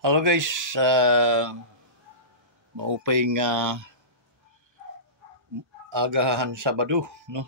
Hello guys, maupay nga agahan Sabado, no?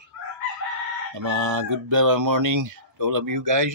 Good morning to all of you guys.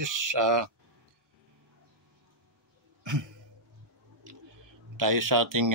Tayo sa ating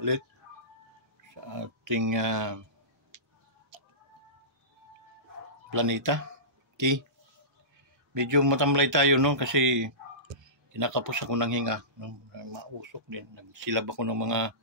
ulit sa ating planeta. Okay? Medyo matamlay tayo, no? Kasi kinakapos ako ng hinga, no? Mausok din. Nagsilab ako ng mga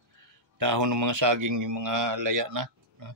dahon ng mga saging, yung mga laya na. No?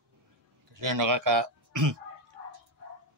Kasi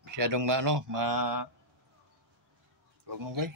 masyadong huwag mo guys.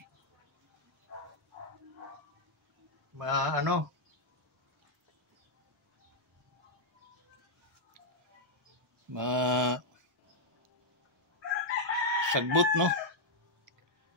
Sagbot, no?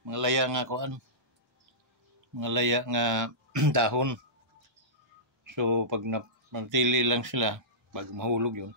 Mga laya nga mga laya nga dahon. So pag natili lang sila bago mahulog yun,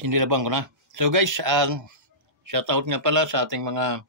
sinilabang ko na. So guys, shout out nga pala sa ating mga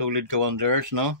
solid ka-wonders, no?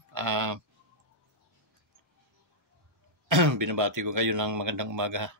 Binabati ko kayo ng magandang umaga.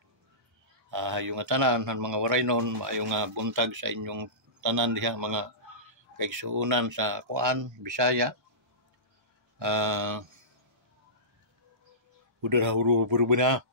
Yung tanan ng mga waray nun, yung buntag sa inyong tanan diha, mga kaigsuunan sa Kuan, Bisaya. Udah huru-huru na.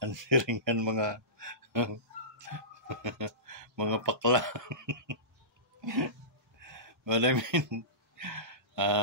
Ang siringan mga mga pakla. Well, I mean,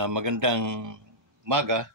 magandang umaga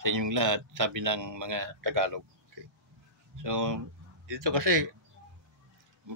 sa inyong lahat, sabi ng mga Tagalog. Okay. So, dito kasi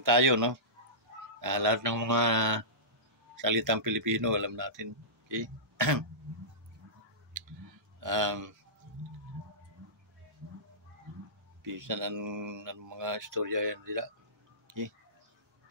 tayo, no? Lahat ng mga salitang Pilipino, alam natin. Okay? Pisan ang mga istorya yan nila. Okay?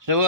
So,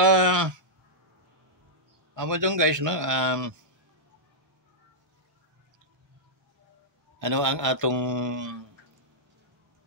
amo dyan guys, no? Ano ang atong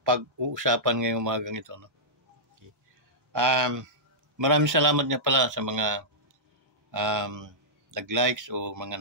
pag-uusapan ngayong umagang ito, no? Okay. Maraming salamat nga pala sa mga nag-likes o mga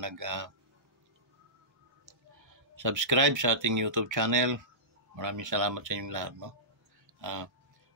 nag-subscribe sa ating YouTube channel. Maraming salamat sa inyong lahat, no?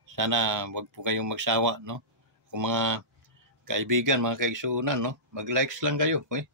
Sana wag po kayong magsawa, no? Kung mga kaibigan, mga kaisunan, no? Mag-likes lang kayo, okay?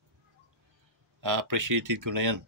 Appreciated ko na yan.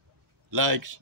Likes,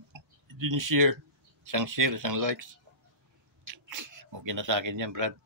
din share, isang likes. Okay na sa akin yan, Brad.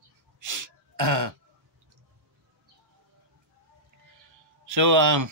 So, ano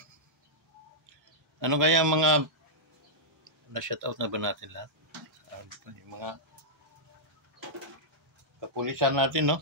kaya mga na-shoutout na ba natin lahat? Yung mga kapulisan natin, no?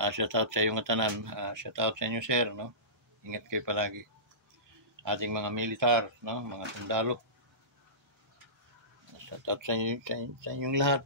Shoutout sa iyong tanan. Shoutout sa inyo, sir, no? Ingat kayo palagi. Ating mga militar, no? Mga sundalo. Shoutout sa inyong lahat.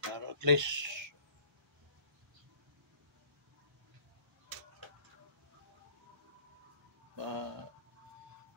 Para at least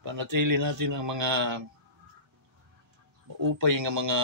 panatili natin ang mga maupay ng mga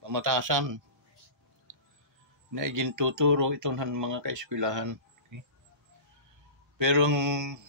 pamatasan na igintuturo itong mga kaeskwilahan. Okay? Pero nung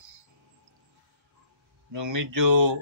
medyo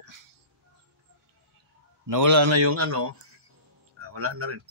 nawala na yung wala na rin.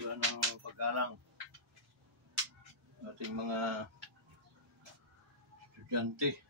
Wala nang pag-alang ating mga estudyante.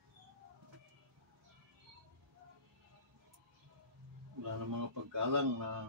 Wala na mga pag-alang na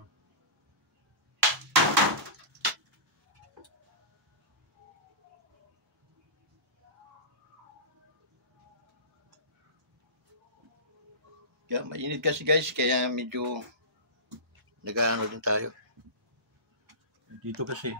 kaya mainit kasi guys, kaya medyo nag-ano din tayo dito kasi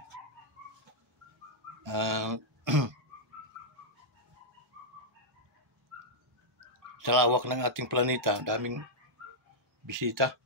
sa lawak ng ating planeta, daming bisita.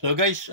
So guys,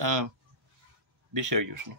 be serious, no?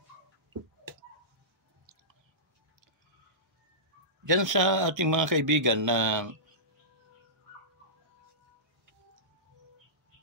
Diyan sa ating mga kaibigan na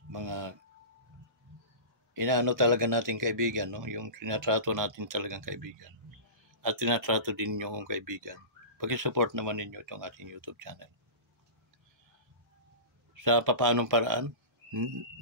mga inaano talaga nating kaibigan, no? Yung tinatrato natin talagang kaibigan. At tinatrato din yung kaibigan. pag-support naman ninyo itong ating YouTube channel. Sa papaanong paraan,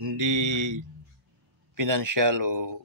hindi financial o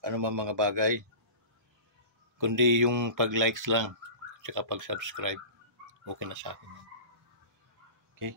anumang mga bagay, kundi yung pag-likes lang, tsaka pag-subscribe, okay na sa akin. Okay?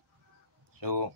So,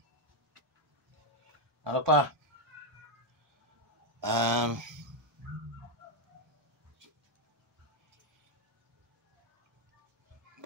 ano pa?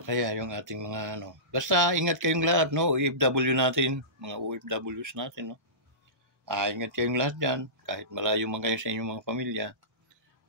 Kaya yung ating mga basta ingat kayong lahat, no? OFW natin, mga OFWs natin, no? Ingat kayong lahat dyan, kahit malayo man kayo sa inyong mga pamilya,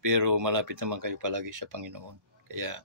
pero malapit naman kayo palagi sa Panginoon. Kaya,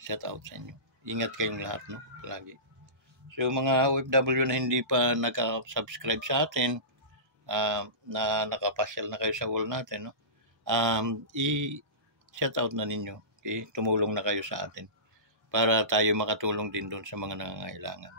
shout out sa inyo. Ingat kayong lahat, no? Palagi. So, mga OFW na hindi pa naka-subscribe sa atin, na nakapasyal na kayo sa wall natin, no? I-shout out na ninyo. Okay? Tumulong na kayo sa atin para tayo makatulong din doon sa mga nangangailangan.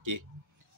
Okay.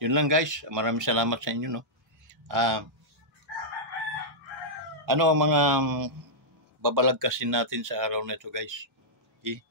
Yun lang guys. Maraming salamat sa inyo, no. Ano ang mga babalagkasin natin sa araw na ito, guys? Okay.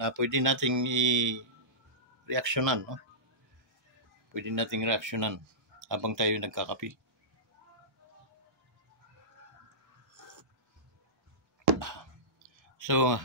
Na pwede nating i-reaksyonan, no. Pwede nating reaksyonan habang tayo nagkakape. So,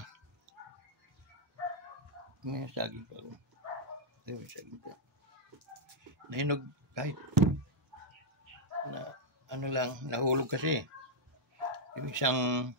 may saging pa ako. May saging pa. Nahinog kahit na ano lang, nahulog kasi. Yung isang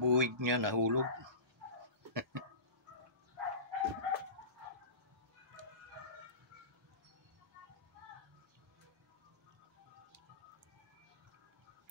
buwig niya nahulog.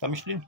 Tamis din.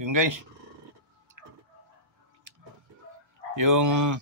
Yung guys, yung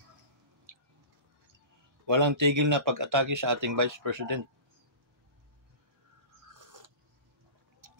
walang tigil na pag-atake sa ating Vice President.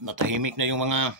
Natahimik na yung mga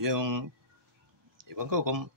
iwan ko kung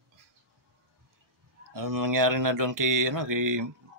ano nangyari na doon kay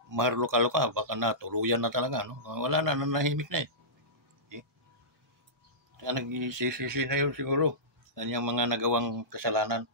Maharlo Kaloka, baka natuluyan na talaga, no? Wala na, nanahimik na eh. Nagsisisi na yun siguro kanyang mga nagawang kasalanan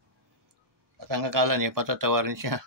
at ang akala niya patatawarin siya.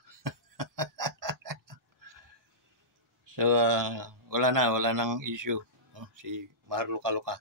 So wala nang issue, no? Si Maharlo Kaloka.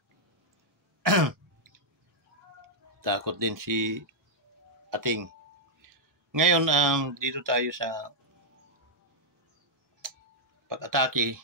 Takot din si Ating. Ngayon dito tayo sa pag-atake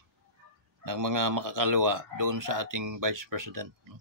ng mga makakalawa doon sa ating Vice President, no?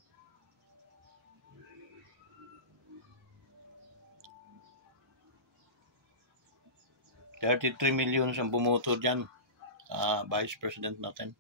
33 million ang bumoto dyan sa Vice President natin.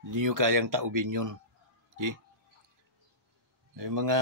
Hindi nyo kayang taubin yun. Okay? May mga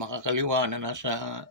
makakaliwa na nasa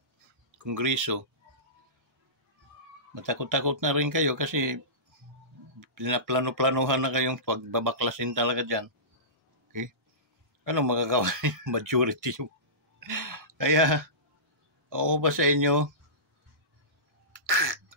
Kongreso, matakot-takot na rin kayo kasi pinaplano-planuhan na kayong pagbabaklasin talaga dyan. Okay? Anong magagawa yung majority? Kaya, oo ba sa inyo,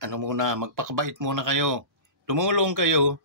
magpakabait muna kayo. Tumulong kayo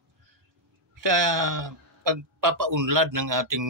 sa pagpapaunlad ng ating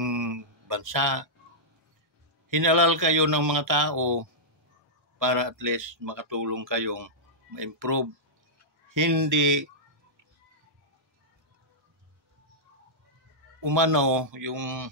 bansa. Hinalal kayo ng mga tao para at least makatulong kayong ma-improve. Hindi umano yung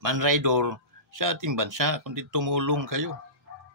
manraidor sa ating bansa, kundi tumulong kayo.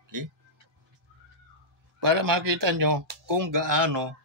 Okay? Para makita nyo kung gaano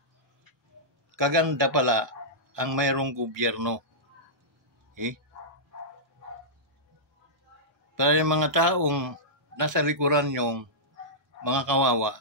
kaganda pala ang mayroong gobyerno. Okay? Para yung mga taong nasa likuran yung mga kawawa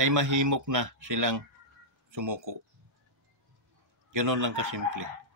ay mahimok na silang sumuko. Ganoon lang kasimple. Okay?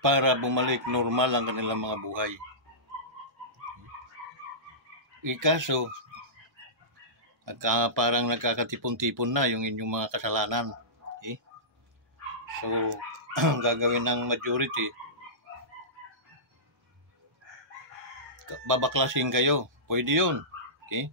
Para bumalik normal ang kanilang mga buhay. Kaso, parang nagkakatipon-tipon na yung inyong mga kasalanan. Okay? So, ang gagawin ng majority, babaklasin kayo. Pwede yun. Okay?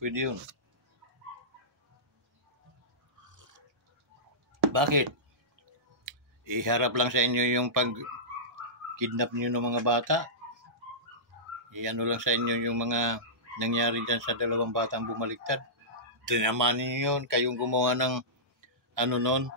Pwede yun. Bakit? Iharap lang sa inyo yung pag-kidnap nyo ng mga bata. Iano lang sa inyo yung mga nangyari dyan sa 2 batang bumaliktad. Dinamanin nyo yun. Kayong gumawa ng nun,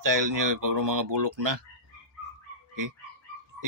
style nyo, puro mga bulok na. Okay?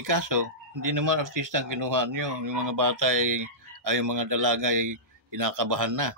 Kaso, hindi naman artista ang kinuha nyo. Yung mga bata ay yung mga dalaga ay kinakabahan na.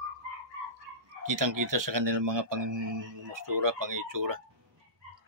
Kitang-kita sa kanilang mga pangmustura, pangitsura.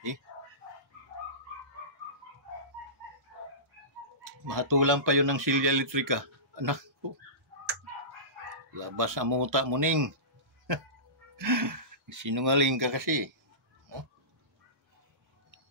Okay? Mahatulan pa yun ng silya elektrika. Anak po. Labas ang muta mo, ning. Sinungaling ka kasi. No?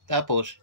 Tapos,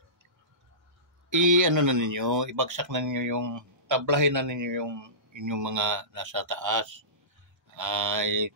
na ninyo, ibagsak na ninyo yung, tablahin na ninyo yung inyong mga nasa taas.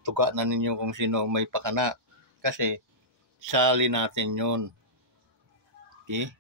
Tuga na ninyo kung sino may pakana. Kasi, sali natin yun. Okay?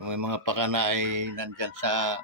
Yung may mga pakana ay nandyan sa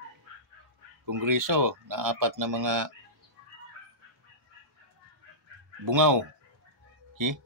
Kongreso na 4 na mga bungaw. Okay?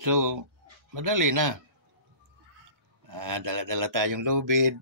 So, madali na. Dala-dala tayong lubid.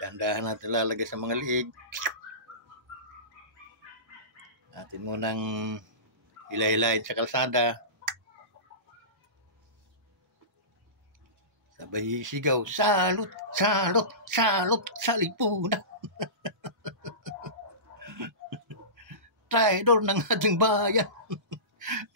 Dahan-dahan natin lalagay sa mga liig. Atin munang hilay-hilayin sa kalsada. Sabay sigaw, salot, salot, salot, sa lipunan. Traidor ng ating bayan.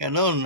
Ganon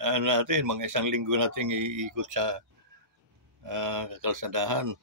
ang natin, mga 1 linggo natin iikot sa kalsadahan.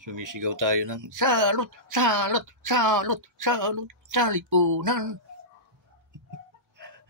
Sumisigaw tayo ng salot, salot, salot, salot, sa lipunan.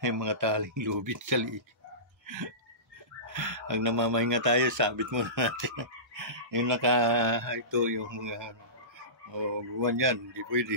Ay mga taling lubid sa liig. Ang namamahinga tayo, sabit muna natin. Yung ito yung buwan yan, hindi pwede.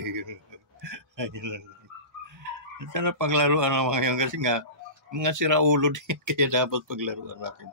Sana paglaruan ng mga yun kasi nga mga siraulo din kaya dapat paglaruan natin.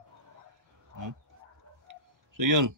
So yun.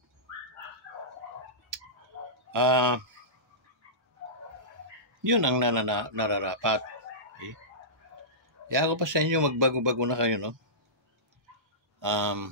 Yun ang nararapat. Okay? Kaya ako pa sa inyo, magbago-bago na kayo, no? Na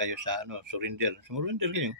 kayo sa surrender. Surrender kayo.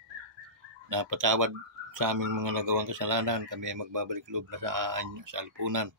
Napatawad sa aming mga nagawang kasalanan, kami ay magbabalik loob na sa lipunan.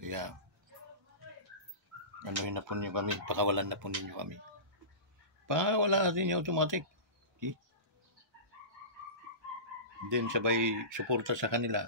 Kaya, anuhin na po niyo kami, pakawalan na po ninyo kami. Pakawalan natin yung automatic. Okay? Then sabay suporta sa kanila.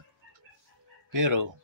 Pero,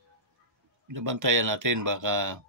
nabantayan natin, baka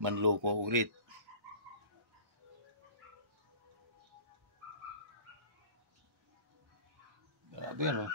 manloko ulit. Grabe yan, oh.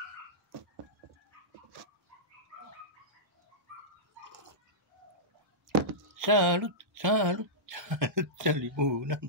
Salot, salot, salot sa lipunan.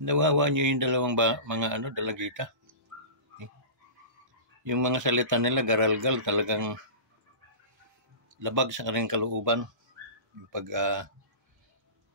Nawawa nyo yung dalawang mga dalagita. Yung mga salita nila, garalgal, talagang labag sa kanilang kalooban. Yung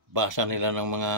basa nila ng mga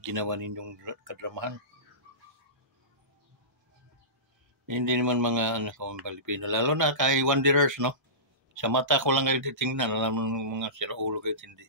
ginawa ninyong kadramahan. Hindi naman mga Pilipino. Lalo na kay Wanderers, no? Sa mata ko lang kayo titingnan. Alam mo mga siraulo kayo tindi.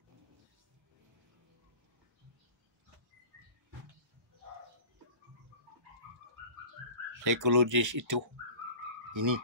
Psychologist ito. Ini.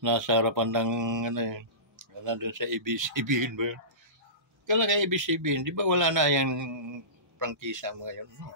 Nasa harapan ng nandun sa ABCBN ba yun? Kala kay ABCBN, di ba wala na yung prangkisa mga yun? No.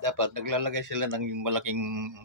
Dapat naglalagay sila ng malaking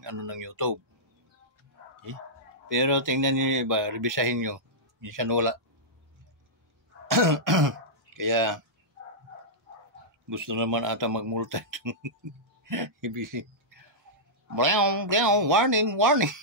ng YouTube. Okay? Pero tingnan niyo iba, rebisahin nyo. Minsan wala. Kaya gusto naman ata magmulta itong ABC. Warning, warning.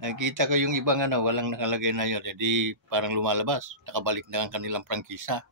Nakita ko yung ibang walang nakalagay na yun. Jadi parang lumalabas. Nakabalik na ang kanilang prangkisa.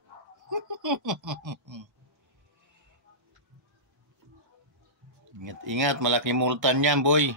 Ingat, malaking multan yan, boy.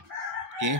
Okay?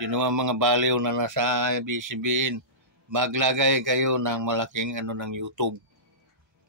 Sino ang mga baliw na nasa ABS-CBN, maglagay kayo ng malaking ng YouTube.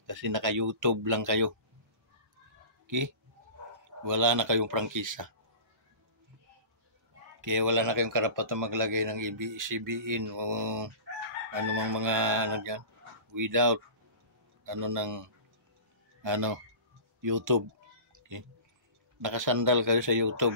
Kasi naka-YouTube lang kayo. Okay? Wala na kayong prangkisa. Kaya wala na kayong karapatan maglagay ng ABS-CBN o anumang mga dyan, without YouTube. Okay? Nakasandal kayo sa YouTube.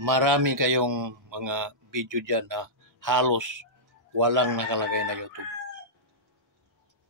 Marami kayong mga video dyan na halos walang nakalagay na YouTube.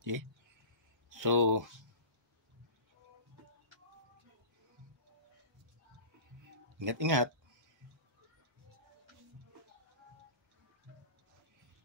Okay? So, ingat-ingat.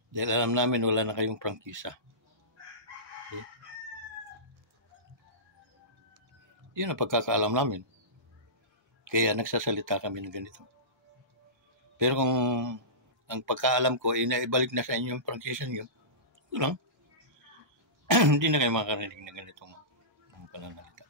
Dahil alam namin wala na kayong prangkisa. Okay? Yun ang pagkakaalam namin. Kaya nagsasalita kami ng ganito. Pero kung ang pagkaalam ko ay naibalik na sa inyo yung prangkisa nyo, ito lang. Hindi na kayo makakarinig na ganitong pananalita.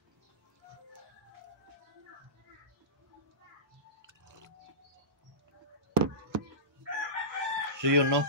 So yun, no?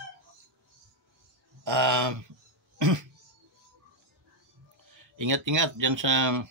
Ingat-ingat dyan sa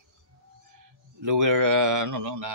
lower, na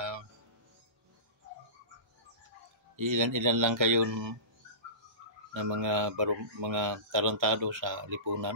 ilan-ilan lang kayo na mga tarantado sa lipunan.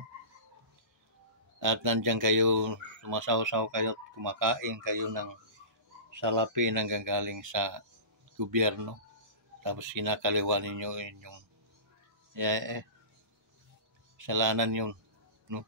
At nandiyan kayo, sumasaw-saw kayo at kumakain kayo ng salapi na gagaling sa gobyerno. Tapos kinakaliwa ninyo yung kasalanan yun. No?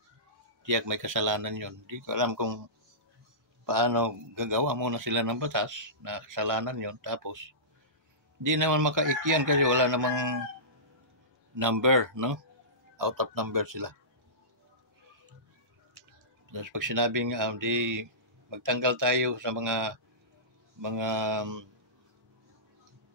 Tiyak may kasalanan yun. Di ko alam kung paano gagawa muna sila ng batas na kasalanan yun. Tapos, di naman makaikyan kasi wala namang number, no? Out of number sila. Tapos pag sinabing di magtanggal tayo sa mga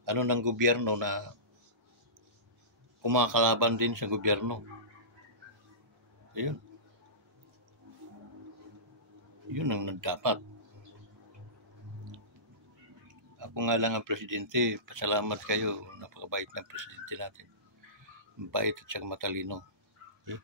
ng gobyerno na kumakalaban din sa gobyerno. Ayun. Yun ang dapat. Ako nga lang ang presidente. Pasalamat kayo. Napakabait ng presidente natin. Bait at saka matalino. Okay?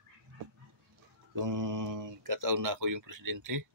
Kung kataon na ako yung presidente,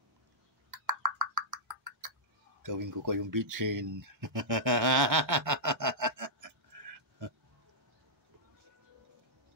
gawin ko kayong bitchin.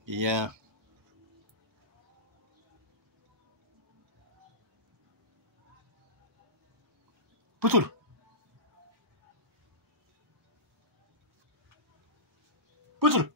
Yeah. Betul. Betul.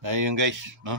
Ayun guys, no?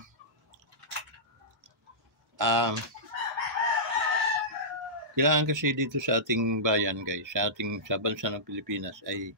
Kailangan kasi dito sa ating bayan guys, sa bansa ng Pilipinas ay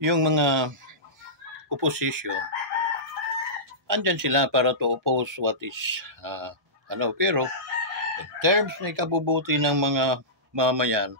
yung mga opposition, andyan sila para to oppose what is pero in terms na ikabubuti ng mga mamayan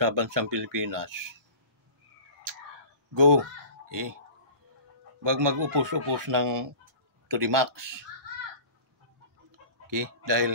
sa bansang Pilipinas, go. Okay? Wag mag-upos-upos ng to the max. Okay? Dahil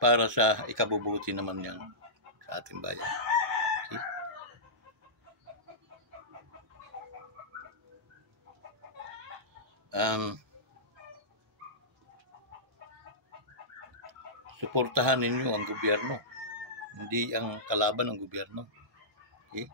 para sa ikabubuti naman yan sa ating bayan. Okay? Suportahan ninyo ang gobyerno, hindi ang kalaban ng gobyerno. Okay?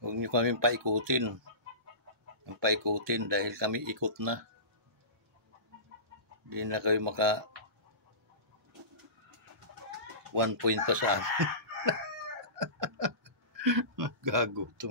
Huwag nyo kami paikutin. Ang paikutin dahil kami ikot na. Hindi na kayo maka 1 point pa sa amin. Gago ito.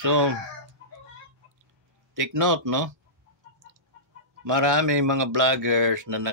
So, take note, no? Marami mga vloggers na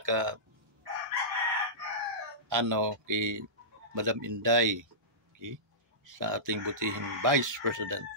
kay Madam Inday, okay, sa ating butihing Vice President.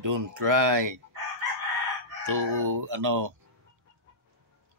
Don't try to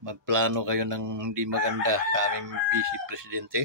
magplano kayo ng hindi maganda sa aming Vice Presidente.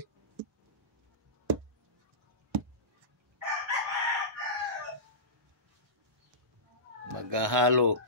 Naghahalo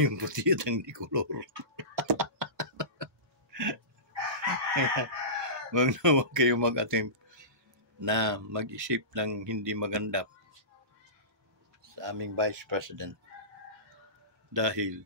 yung puti at ang dikolor. Huwag kayo mag-attempt na mag-isip ng hindi maganda sa aming Vice President dahil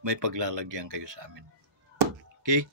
may paglalagyan kayo sa amin. Okay?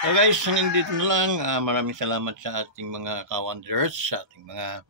So guys, hanggang dito na lang. Maraming salamat sa ating mga ka-wanderers, sa ating mga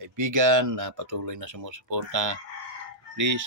kaibigan na patuloy na sumusuporta. Please,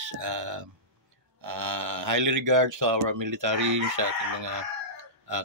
highly regards to our military, sa ating mga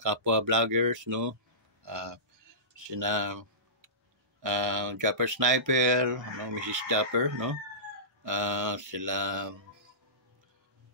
kapwa vloggers, no? Sina Japper Sniper, no? Mrs. Japper, no? Sila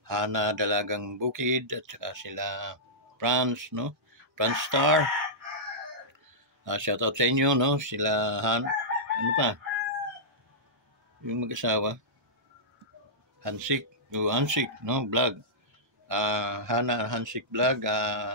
Hana Dalagang Bukid, at saka sila Franz, no? Franz Star. Shoutout sa inyo, no? Sila ano pa? Yung mag-asawa. Hansik, no? Vlog. Hana Hansik Vlog,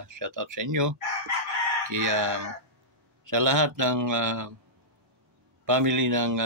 shoutout sa inyo. Kaya sa lahat ng family ng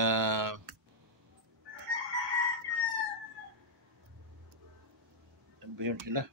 ano ba yun sila?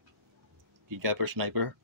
Si Japper Sniper.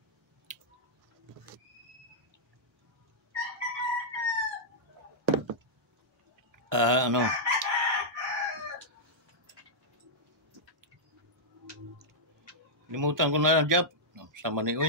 Limutan ko na Jap. Sama ni Uy.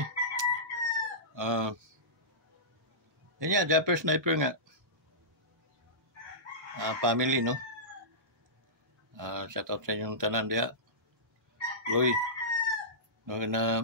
Yan nga, Japper Sniper nga. Family, no? Shout out sa inyong tanan diya. Loy. No, na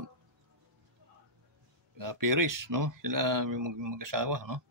Piris, no? Sila mag-asawa, no?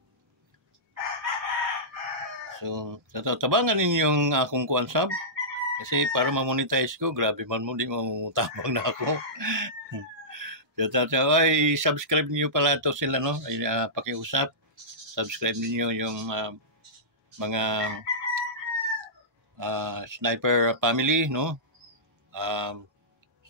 So, tabangan ninyong akong kuan sub. Kasi para ma-monetize ko, grabe man mo, di mamutabang na ako. So, ay, subscribe niyo pala to sila, no? Ay, pakiusap. Subscribe niyo yung mga Sniper family, no?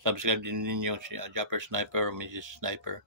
Subscribe din ninyo si Japper Sniper, Mrs. Sniper.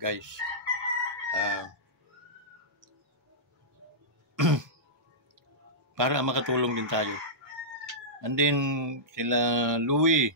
Guys, para makatulong din tayo. And then sila Louie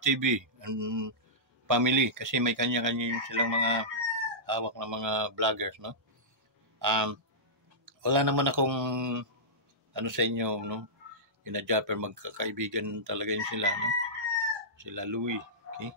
TV and family, kasi may kanya-kanya silang mga hawak na mga vloggers, no? Wala naman akong ano sa inyo, no? Kina Japper, magkakaibigan talaga yun sila, no? Sila Louie, okay?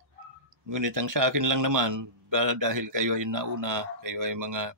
Ngunit ang sa akin lang naman, dahil kayo ay nauna, kayo ay mga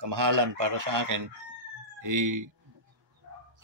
kamahalan para sa akin,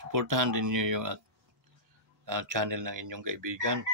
suportahan din niyo yung channel ng inyong kaibigan,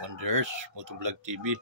Wonders Motovlog TV.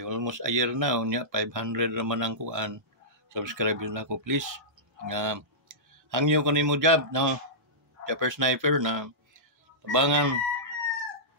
Almost a year now niya, 500 naman ang kuan. Subscribe yun ako, please. Hangyo ko ni mo job, no? Japper Sniper, na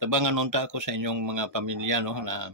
tabangan unta ako sa inyong mga pamilya, no? Na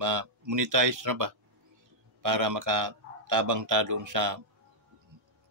ma-monetize na ba para makatabang ta doon sa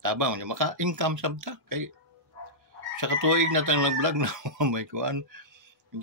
tabang nyo, maka-income sabta kay sa katuig na tang nag-vlog na may kuan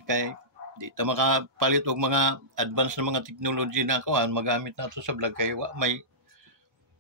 kay di ta makapalit og mga advanced na mga technology na kuan magamit nato sa vlog kay wa may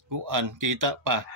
kuan kita pa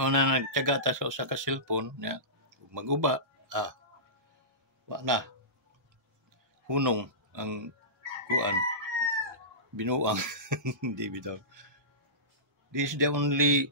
o na nagtiyaga ta sa usa ka cellphone na maguba wa na hunong ang kuan binuang hindi bitaw. This is the only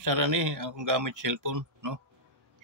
sara ni akong gamit cellphone, no?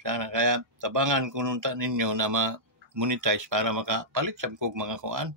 Sana kaya tabangan ko nunta ninyo na ma-monetize para makapalit sab kog mga kuan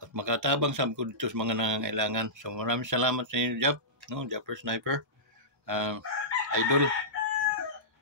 at makatabang sab ko dito sa mga nangangailangan. So maraming salamat sa inyo, Jap, no? Japper Sniper, idol.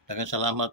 Daghang salamat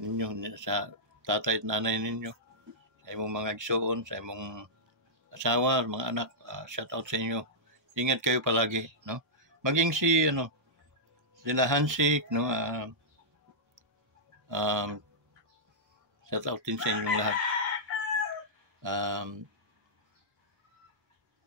ninyo sa tatay at nanay ninyo, sa imong mga igsoon, sa imong asawa, mga anak. Shout out sa inyo. Ingat kayo palagi, no? Maging si sila Hansik, no? Shout out din sa inyong lahat.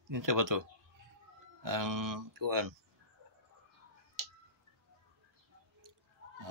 Yun sa ba to? Kuan.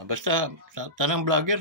Basta sa tanang vlogger,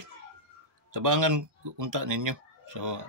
tabangan unta ninyo. So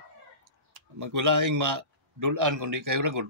magulaing madulaan kundi kayo ragod.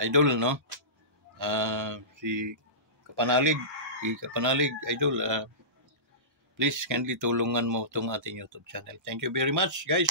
Idol, no? Si Kapanalig idol, please kindly tulungan mo itong ating YouTube channel. Thank you very much, guys.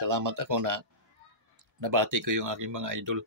Salamat ako na nabati ko yung aking mga idol.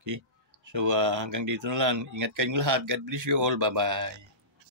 Okay? So hanggang dito na lang. Ingat kayong lahat. God bless you all. Bye-bye.